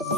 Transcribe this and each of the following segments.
Hi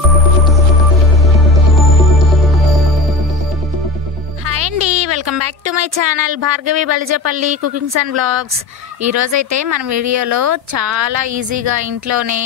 అండి, welcome back to my channel Bhargavi Balijapalli cookings and blogs. ఈరోజైతే మన వీడియోలో చాలా ఈజీగా ఇంట్లోనే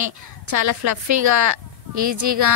చాలా ఫ్లఫీగా ఈజీగా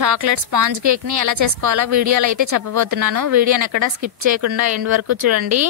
చాక్లెట్ స్పాంజ్ కేక్ని ఎలా చేసుకోవాలో వీడియోలో అయితే చెప్పబోతున్నాను. వీడియోని ఎక్కడ స్కిప్ చేయకుండా ఎండ్ వరకు చూడండి.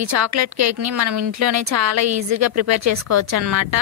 ఈ చాక్లెట్ కేక్ని మనం ఇంట్లోనే చాలా ఈజీగా ప్రిపేర్ చేసుకోవచ్చు అనమాట.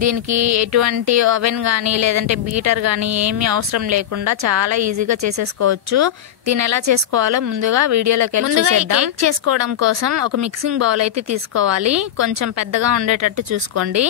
దీనికి ఎటువంటి ఓవెన్ కానీ లేదంటే బీటర్ కానీ ఏమీ అవసరం లేకుండా చాలా ఈజీగా చేసేసుకోవచ్చు. దీన్ని ఎలా చేసుకోవాలో ముందుగా వీడియోలోకి వెళ్ళి చూసేద్దాం. కేక్ చేసుకోవడం కోసం ఒక మిక్సింగ్ బౌల్ అయితే తీసుకోవాలి. కొంచెం పెద్దగా ఉండేటట్టు చూసుకోండి.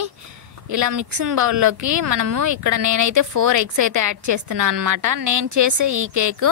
ఇలా మిక్సింగ్ బౌల్లోకి మనము ఇక్కడ నేనైతే 4 eggs అయితే యాడ్ చేస్తున్నాను అనమాట. నేను చేసే ఈ కేక్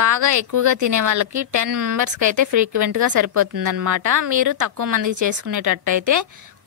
బాగా ఎక్కువగా తినే వాళ్ళకి 10 మెంబర్స్కి అయితే ఫ్రీక్వెంట్గా సరిపోతుంది అనమాట. మీరు తక్కువ మందికి చేసుకునేటట్టు అయితే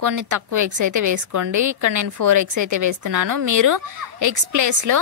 కొన్ని తక్కువ ఎగ్స్ అయితే వేసుకోండి. ఇక్కడ నేను 4 eggs అయితే వేస్తున్నాను. మీరు ఎగ్స్ ప్లేస్లో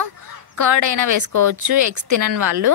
కర్డ్ అయినా వేసుకోవచ్చు, ఎగ్స్ తినని వాళ్ళు.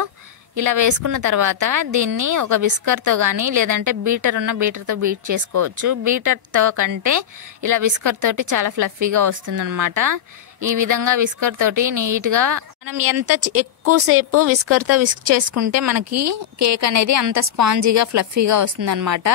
ఇలా వేసుకున్న తర్వాత దీన్ని ఒక విస్కర్తో కానీ లేదంటే బీటర్ ఉన్న బీటర్తో బీట్ చేసుకోవచ్చు. బీటర్తో కంటే ఇలా విస్కర్ తోటి చాలా ఫ్లఫీగా వస్తుందన్నమాట. ఈ విధంగా విస్కర్ తోటి నీట్గా మనం ఎంత ఎక్కువసేపు విస్కర్తో విస్క్ చేసుకుంటే మనకి కేక్ అనేది అంత స్పాంజీగా ఫ్లఫీగా వస్తుందన్నమాట.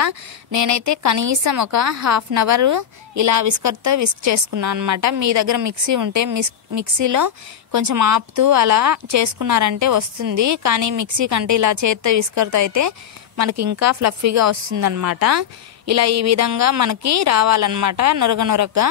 నేనైతే కనీసం ఒక ½ an hour ఇలా విస్కర్తో విస్క్ చేసుకున్నాను అనమాట. మీ దగ్గర మిక్సీ ఉంటే మిక్సీలో కొంచెం ఆపుతూ అలా చేసుకున్నారంటే వస్తుంది. కానీ మిక్సీ కంటే ఇలా చేత్తో విస్కర్తో అయితే మనకి ఇంకా ఫ్లఫీగా వస్తుందన్నమాట. ఇలా ఈ విధంగా మనకి రావాలన్నమాట, నొరగగా.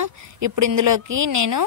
ఇప్పుడు ఇందులోకి నేను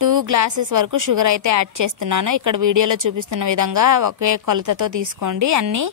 2 glasses వరకు షుగర్ అయితే యాడ్ చేస్తున్నాను. ఇక్కడ వీడియోలో చూపిస్తున్న విధంగా ఒకే కొలతతో తీసుకోండి. అన్నీ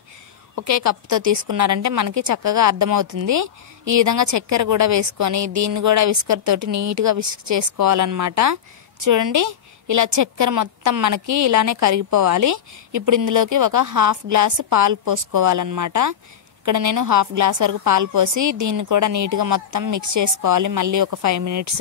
ఒకే కప్తో తీసుకున్నారంటే మనకి చక్కగా అర్థమవుతుంది. ఈ విధంగా చక్కెర కూడా వేసుకొని దీన్ని కూడా విస్కర్ తోటి నీట్గా విస్క్ చేసుకోవాలన్నమాట. చూడండి, ఇలా చక్కెర మొత్తం మనకి ఇలానే కరిగిపోవాలి. ఇప్పుడు ఇందులోకి ఒక ½ glass పాలు పోసుకోవాలన్నమాట. ఇక్కడ నేను ½ glass వరకు పాలు పోసి దీన్ని కూడా నీట్గా మొత్తం మిక్స్ చేసుకోవాలి మళ్ళీ ఒక 5 minutes.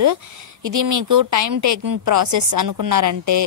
ఇది మీకు టైం టేకింగ్ ప్రాసెస్ అనుకున్నారంటే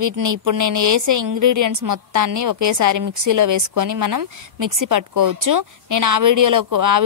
వీటిని ఇప్పుడు నేను వేసే ఇంగ్రీడియంట్స్ మొత్తాన్ని ఒకేసారి మిక్సీలో వేసుకొని మనం మిక్సీ పట్టుకోవచ్చు. నేను ఆ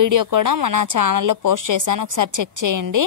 వీడియో కూడా మన ఛానల్లో పోస్ట్ చేశాను, ఒకసారి చెక్ చేయండి.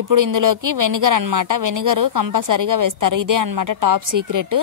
ఇప్పుడు ఇందులోకి వెనిగర్ అనమాట. వెనిగర్ కంపల్సరీగా వేస్తారు, ఇదే అనమాట టాప్ సీక్రెట్.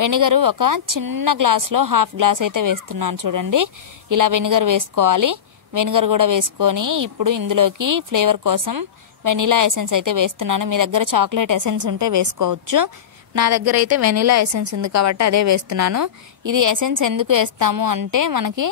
వెనిగర్ ఒక చిన్న గ్లాస్లో ½ glass అయితే వేస్తున్నాను. చూడండి, ఇలా వెనిగర్ వేసుకోవాలి. వెనిగర్ కూడా వేసుకొని ఇప్పుడు ఇందులోకి ఫ్లేవర్ కోసం వెనిలా ఎసెన్స్ అయితే వేస్తున్నాను. మీ దగ్గర చాక్లెట్ ఎసెన్స్ ఉంటే వేసుకోవచ్చు. నా దగ్గర అయితే వెనిలా ఎసెన్స్ ఉంది కాబట్టి అదే వేస్తున్నాను. ఇది ఎసెన్స్ ఎందుకు వేస్తాము అంటే మనకి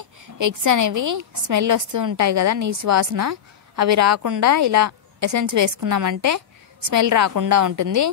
ఎగ్స్ అనేవి స్మెల్ వస్తూ ఉంటాయి కదా, నీసు వాసన, అవి రాకుండా ఇలా ఎసెన్స్ వేసుకున్నామంటే స్మెల్ రాకుండా ఉంటుంది.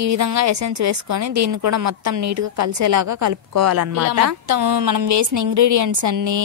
ఈ విధంగా ఎసెన్స్ వేసుకొని దీన్ని కూడా మొత్తం నీట్గా కలిసేలాగా కలుపుకోవాలన్నమాట. మొత్తం మనం వేసిన ఇంగ్రీడియంట్స్ అన్నీ,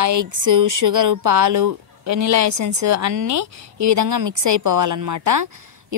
ఆ ఎగ్స్, షుగరు, పాలు, వెనిలా ఎసెన్స్ అన్నీ ఈ విధంగా మిక్స్ అయిపోవాలన్నమాట.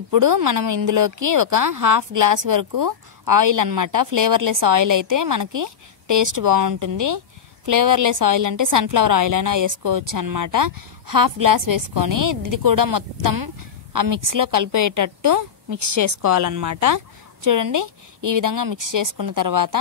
ఇప్పుడు మనం ఇందులోకి ఒక ½ glass వరకు ఆయిల్ అనమాట. ఫ్లేవర్లెస్ ఆయిల్ అయితే మనకి టేస్ట్ బాగుంటుంది. ఫ్లేవర్లెస్ ఆయిల్ అంటే సన్ఫ్లవర్ ఆయిల్ అయినా వేసుకోవచ్చు అనమాట. ½ glass వేసుకొని ఇది కూడా మొత్తం ఆ మిక్స్లో కలిపేటట్టు మిక్స్ చేసుకోవాలన్నమాట. చూడండి, ఈ విధంగా మిక్స్ చేసుకున్న తర్వాత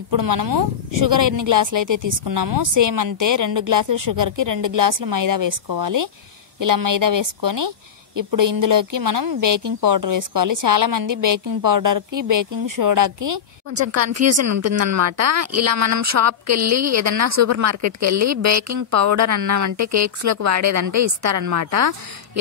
ఇప్పుడు మనము షుగర్ ఎన్ని గ్లాసులు అయితే తీసుకున్నామో సేమ్ అంతే 2 glasses షుగర్కి 2 glasses మైదా వేసుకోవాలి. ఇలా మైదా వేసుకొని ఇప్పుడు ఇందులోకి మనం బేకింగ్ పౌడర్ వేసుకోవాలి. చాలా మంది బేకింగ్ పౌడర్కి బేకింగ్ సోడాకి కొంచెం కన్ఫ్యూజన్ ఉంటుందన్నమాట. ఇలా మనం షాప్కి వెళ్ళి ఏదన్నా సూపర్ మార్కెట్కి వెళ్ళి బేకింగ్ పౌడర్ అన్నామంటే కేక్స్లోకి వాడేదంటే ఇస్తారనమాట.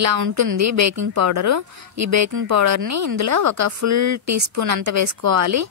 ఇలా ఉంటుంది బేకింగ్ పౌడరు. ఈ బేకింగ్ పౌడర్ని ఇందులో ఒక ఫుల్ టీస్పూన్ అంత వేసుకోవాలి.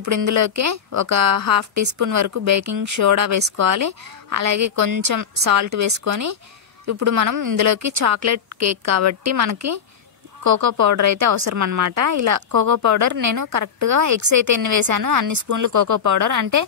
ఇప్పుడు ఇందులోకి ఒక ½ teaspoon వరకు బేకింగ్ సోడా వేసుకోవాలి. అలాగే కొంచెం సాల్ట్ వేసుకొని ఇప్పుడు మనం ఇందులోకి చాక్లెట్ కేక్ కాబట్టి మనకి కోకో పౌడర్ అయితే అవసరం అనమాట. ఇలా కోకో పౌడర్ నేను కరెక్ట్గా ఎగ్స్ అయితే ఎన్ని వేసాను అన్ని స్పూన్లు కోకో పౌడర్ అంటే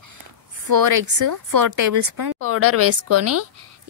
4 eggs 4 tablespoon పౌడర్ వేసుకొని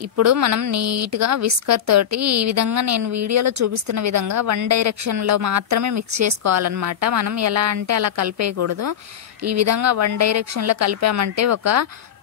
ఇప్పుడు మనం నీట్గా విస్కర్ తోటి ఈ విధంగా నేను వీడియోలో చూపిస్తున్న విధంగా 1 directionలో మాత్రమే మిక్స్ చేసుకోవాలన్నమాట. మనం ఎలా అంటే అలా కలిపేయకూడదు. ఈ విధంగా 1 directionలో కలిపామంటే ఒక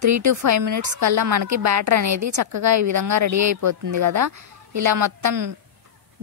3 to 5 minutes కల్లా మనకి బ్యాటర్ అనేది చక్కగా ఈ విధంగా రెడీ అయిపోతుంది కదా. ఇలా మొత్తం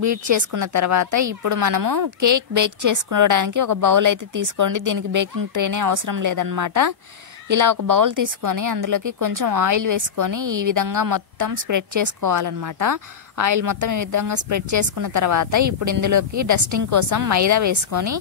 బీట్ చేసుకున్న తర్వాత ఇప్పుడు మనము కేక్ బేక్ చేసుకోవడానికి ఒక బౌల్ అయితే తీసుకోండి. దీనికి బేకింగ్ ట్రేనే అవసరం లేదనమాట. ఇలా ఒక బౌల్ తీసుకొని అందులోకి కొంచెం ఆయిల్ వేసుకొని ఈ విధంగా మొత్తం స్ప్రెడ్ చేసుకోవాలన్నమాట. ఆయిల్ మొత్తం ఈ విధంగా స్ప్రెడ్ చేసుకున్న తర్వాత ఇప్పుడు ఇందులోకి డస్టింగ్ కోసం మైదా వేసుకొని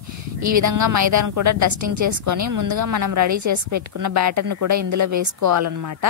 ఈ విధంగా మైదాను కూడా డస్టింగ్ చేసుకొని ముందుగా మనం రెడీ చేసి పెట్టుకున్న బ్యాటర్ని కూడా ఇందులో వేసుకోవాలన్నమాట.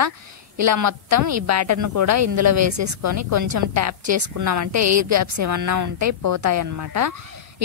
ఇలా మొత్తం ఈ బ్యాటర్ను కూడా ఇందులో వేసేసుకొని కొంచెం ట్యాప్ చేసుకున్నామంటే ఎయిర్ గ్యాప్స్ ఏమన్నా ఉంటే పోతాయి అన్నమాట.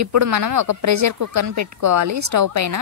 ఇప్పుడు మనం ఒక ప్రెషర్ కుక్కర్ని పెట్టుకోవాలి స్టవ్ పైన.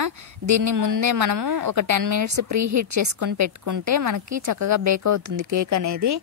దీన్ని ముందే మనము ఒక 10 మినిట్స్ ప్రీ హీట్ చేసుకొని పెట్టుకుంటే మనకి చక్కగా బేక్ అవుతుంది కేక్ అనేది.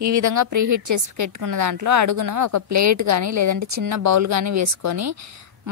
ఈ విధంగా ప్రీ హీట్ చేసి పెట్టుకున్న దాంట్లో అడుగున ఒక ప్లేట్ కానీ లేదంటే చిన్న బౌల్ కానీ వేసుకొని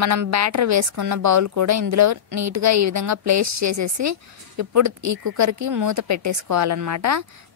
మనం బ్యాటర్ వేసుకున్న బౌల్ కూడా ఇందులో నీట్గా ఈ విధంగా ప్లేస్ చేసేసి ఇప్పుడు ఈ కుక్కర్కి మూత పెట్టేసుకోవాలన్నమాట.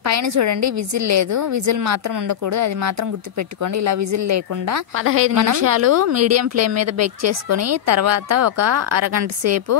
పైన చూడండి విజిల్ లేదు, విజిల్ మాత్రం ఉండకూడదు, అది మాత్రం గుర్తుపెట్టుకోండి. ఇలా విజిల్ లేకుండా 15 నిమిషాలు మీడియం ఫ్లేమ్ మీద బేక్ చేసుకొని తర్వాత ఒక అరగంట సేపు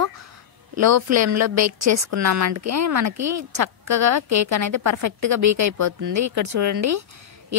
లో ఫ్లేమ్లో బేక్ చేసుకున్నామంటే మనకి చక్కగా కేక్ అనేది పర్ఫెక్ట్గా బేక్ అయిపోతుంది. ఇక్కడ చూడండి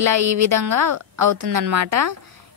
ఇలా ఈ విధంగా అవుతుందన్నమాట.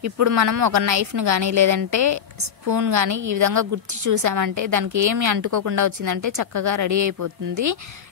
ఇప్పుడు మనం ఒక నైఫ్ని కానీ లేదంటే స్పూన్ కానీ ఈ విధంగా గుచ్చి చూసామంటే దానికి ఏమి అంటుకోకుండా వచ్చిందంటే చక్కగా రెడీ అయిపోతుంది.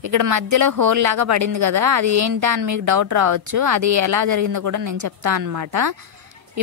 ఇక్కడ మధ్యలో హోల్ లాగా పడింది కదా, అది ఏంటా అని మీకు డౌట్ రావచ్చు. అది ఎలా జరిగిందో కూడా నేను చెప్తాను అన్నమాట.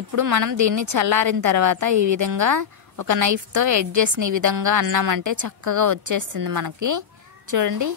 ఇప్పుడు మనం దీన్ని చల్లారిన తర్వాత ఈ విధంగా ఒక నైఫ్తో ఎడ్జెస్ని ఈ విధంగా అన్నామంటే చక్కగా వచ్చేస్తుంది మనకి. చూడండి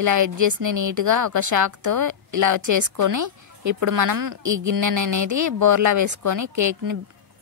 ఇలా ఎడ్జెస్ని నీట్గా ఒక షాక్తో ఇలా చేసుకొని ఇప్పుడు మనం ఈ గిన్నెని అనేది బోర్లా వేసుకొని కేక్ని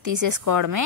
తీసేసుకోవడమే.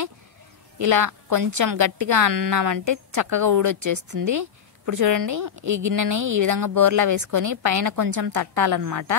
ఇలా కొంచెం గట్టిగా అన్నామంటే చక్కగా ఊడొచ్చేస్తుంది. ఇప్పుడు చూడండి ఈ గిన్నెని ఈ విధంగా బోర్లా వేసుకొని పైన కొంచెం తట్టాలన్నమాట.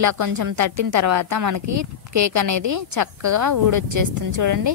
ఇలా కొంచెం తట్టిన తర్వాత మనకి కేక్ అనేది చక్కగా ఊడొచ్చేస్తుంది. చూడండి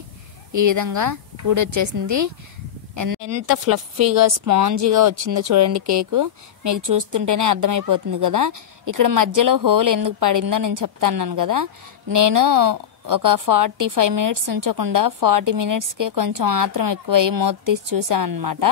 ఈ విధంగా ఊడొచ్చేసింది. ఎంత ఫ్లఫీగా స్పాంజీగా వచ్చిందో చూడండి కేకు. మీకు చూస్తుంటేనే అర్థమైపోతుంది కదా. ఇక్కడ మధ్యలో హోల్ ఎందుకు పడిందో నేను చెప్తాను కదా. నేను ఒక 45 మినిట్స్ ఉంచకుండా 40 మినిట్స్కే కొంచెం ఆత్రం ఎక్కువై మూత తీసి చూసాను అనమాట.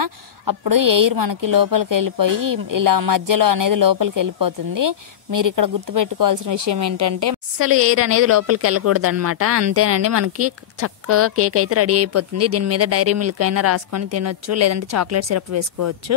అప్పుడు ఎయిర్ మనకి లోపలికి వెళ్ళిపోయి ఇలా మధ్యలో అనేది లోపలికి వెళ్ళిపోతుంది. మీరు ఇక్కడ గుర్తుపెట్టుకోవాల్సిన విషయం ఏంటంటే అసలు ఎయిర్ అనేది లోపలికి వెళ్ళకూడదు అనమాట. అంతేనండి, మనకి చక్కగా కేక్ అయితే రెడీ అయిపోతుంది. దీని మీద డైరీ మిల్క్ అయినా రాసుకొని తినొచ్చు, లేదంటే చాక్లెట్ సిరప్ వేసుకోవచ్చు.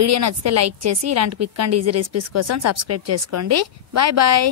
వీడియో నచ్చితే లైక్ చేసి ఇలాంటి క్విక్ అండ్ ఈజీ రెసిపీస్ కోసం సబ్స్క్రైబ్ చేసుకోండి. Bye bye.